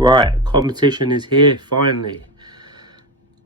Right, competition is here finally.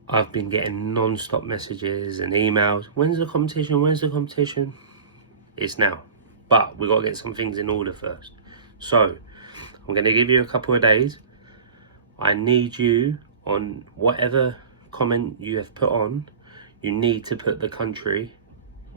I've been getting non-stop messages and emails. When's the competition? When's the competition? It's now. But we've got to get some things in order first. So, I'm going to give you a couple of days. I need you on whatever comment you have put on, you need to put the country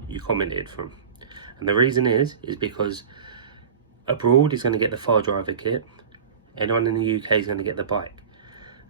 you commented from. And the reason is because abroad is going to get the far driver kit. Anyone in the UK is going to get the bike.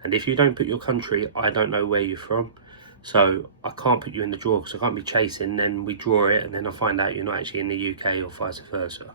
And if you don't put your country, I don't know where you're from. So I can't put you in the draw because I can't be chasing, then we draw it and then I find out you're not actually in the UK or vice versa.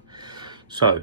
So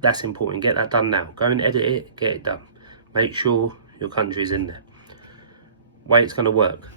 that's important. Get that done now. Go and edit it, get it done. Make sure your country's in there. Way it's going to work.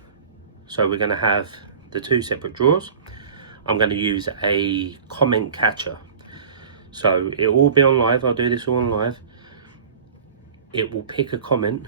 So we're going to have the two separate draws. I'm going to use a comment catcher. So it will all be on live. I'll do this all on live. It will pick a comment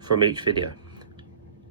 from each video.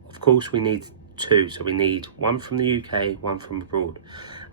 Of course we need two, so we need one from the UK, one from abroad.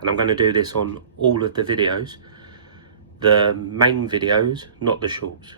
And I'm going to do this on all of the videos, the main videos, not the shorts,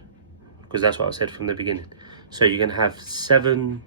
because that's what I said from the beginning. So you're going to have 7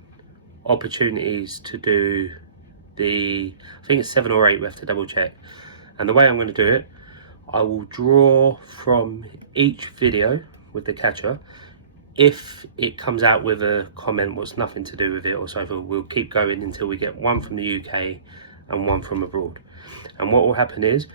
opportunities to do I think it's 7 or 8, we have to double check. And the way I'm going to do it, I will draw from each video with the catcher. If it comes out with a comment what's nothing to do with it or so forth, we'll keep going until we get one from the UK and one from abroad. And what will happen is,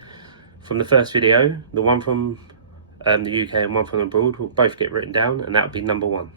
from the first video, the one from the UK and one from abroad will both get written down, and that'll be number 1.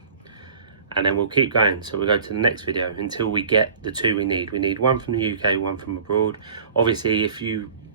And then we'll keep going, so we'll go to the next video until we get the 2 we need. We need one from the UK, one from abroad. Obviously, if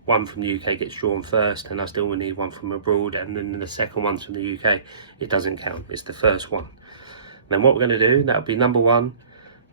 one from the UK gets drawn first and I still will need one from abroad, and then the second one's from the UK, it doesn't count, it's the first one. And then what we're going to do, that'll be number 1,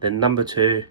then number 2,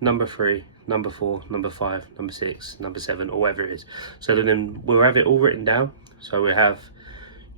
number 3, number 4, number 5, number 6, number 7, or whatever it is. So then we'll have it all written down. So we have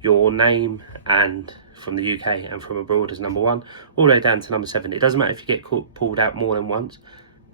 your name and from the UK and from abroad as number 1, all the way down to number 7. It doesn't matter if you get pulled out more than once.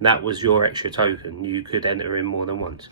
That was your extra token. You could enter in more than once.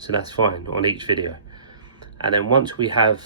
So that's fine on each video. And then once we have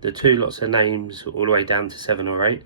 the 2 lots of names all the way down to 7 or 8,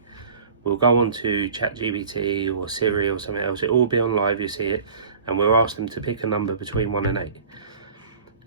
we'll go on to ChatGPT or Siri or something else. It will be on live, you see it, and we'll ask them to pick a number between 1 and 8.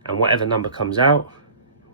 And whatever number comes out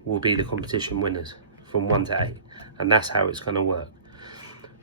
will be the competition winners from 1 to 8. And that's how it's going to work.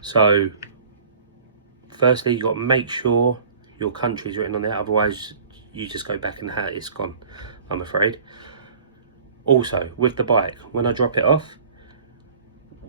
So firstly, you've got to make sure your country's written on there, otherwise you just go back in the hat, it's gone, I'm afraid. Also, with the bike, when I drop it off,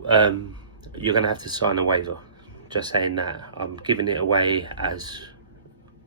you're going to have to sign a waiver. Just saying that I'm giving it away as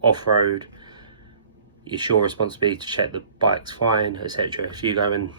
off-road. It's your responsibility to check the bike's fine, etc. If you go and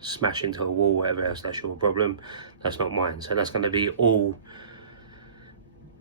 smash into a wall, whatever else, that's your problem. That's not mine. So that's going to be all.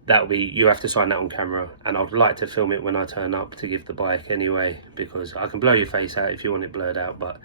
That'll be, you have to sign that on camera, and I'd like to film it when I turn up to give the bike anyway, because I can blow your face out if you want it blurred out, but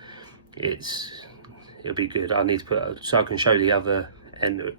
it'll be good. I need to put, so I can show the other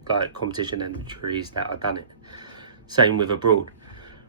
like competition entries that I've done it. Same with abroad.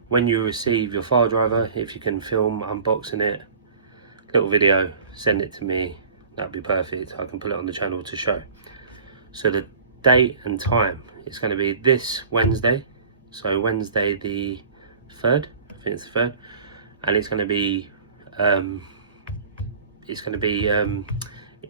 When you receive your file driver, if you can film unboxing it, little video, send it to me, that'd be perfect. I can put it on the channel to show. So the date and time, it's going to be this Wednesday. So Wednesday the 3rd, I think it's the 3rd, and it's going to be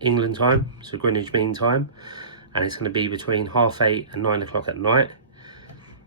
England time, so Greenwich Mean Time, and it's going to be between 8:30 and 9 o'clock at night.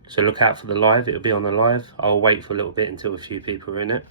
So look out for the live, it'll be on the live. I'll wait for a little bit until a few people are in it,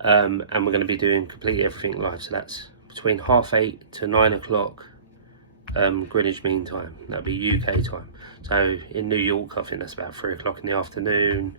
and we're going to be doing completely everything live. So that's between 8:30 to 9 o'clock Greenwich Mean Time. That'll be UK time. So in New York, I think that's about 3 o'clock in the afternoon.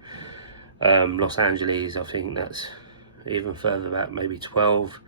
Los Angeles, I think that's even further back, maybe 12.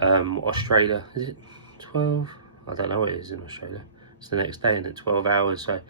Australia, is it 12? I don't know what it is in Australia. It's the next day and it's 12 hours, so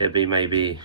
it'll be maybe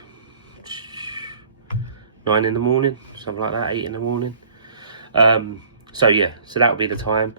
9 in the morning, something like that, 8 in the morning. So yeah, so that'll be the time.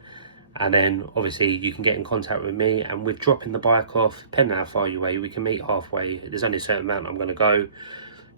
And then obviously you can get in contact with me, and with dropping the bike off, depending on how far you weigh, we can meet halfway. There's only a certain amount I'm going to go.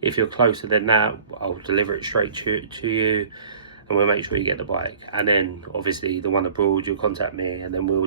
If you're closer than that, I'll deliver it straight to you, and we'll make sure you get the bike. And then obviously the one abroad, you'll contact me, and then we'll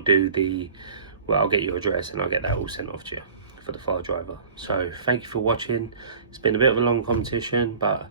well, I'll get your address and I'll get that all sent off to you for the file driver. So thank you for watching. It's been a bit of a long competition, but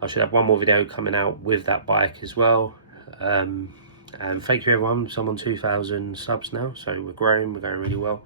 I should have one more video coming out with that bike as well. And thank you everyone. So I'm on 2,000 subs now, so we're growing, we're going really well.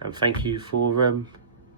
And thank you for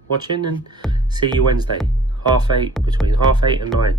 watching, and see you Wednesday, 8:30, between 8:30 and 9.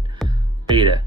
Be there.